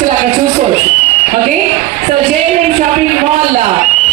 Actual అక్కడ చూసుకోవచ్చు. Okay, so JNM shopping mall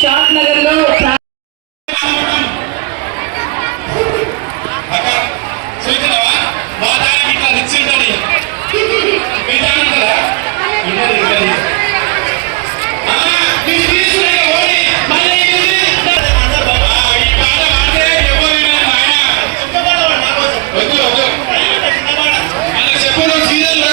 Shadnagar లో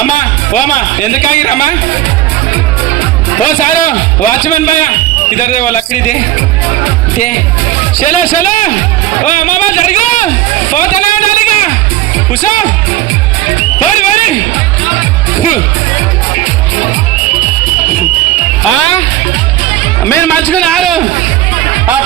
అమ్మా ఓమా ఎందుకు ఆగిరమ్మా? ओ सारो वॉचमैन भैया इधर दे वो लकड़ी दे दे चलो चलो ओ मामा डर गया बहुत ना डालेगा उसे बड़ी बड़ी मैं मर्चुको आरो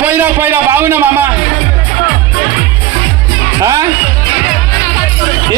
పోయినా బాగున్నా మామా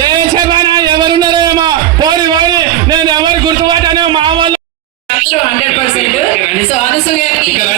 ఏం చెప్పానా ఎవరున్నారో ఏమో పోని నేను ఎవరు గుర్తుపట్టాను మా వాళ్ళు 100%. సో అనసూయ ఇక్కడ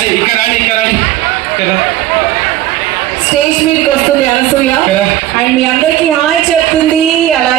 స్టేజ్ మీదకి వస్తుంది అనసూయ అండ్ మీ అందరికి హాయ్ చెప్తుంది. అలా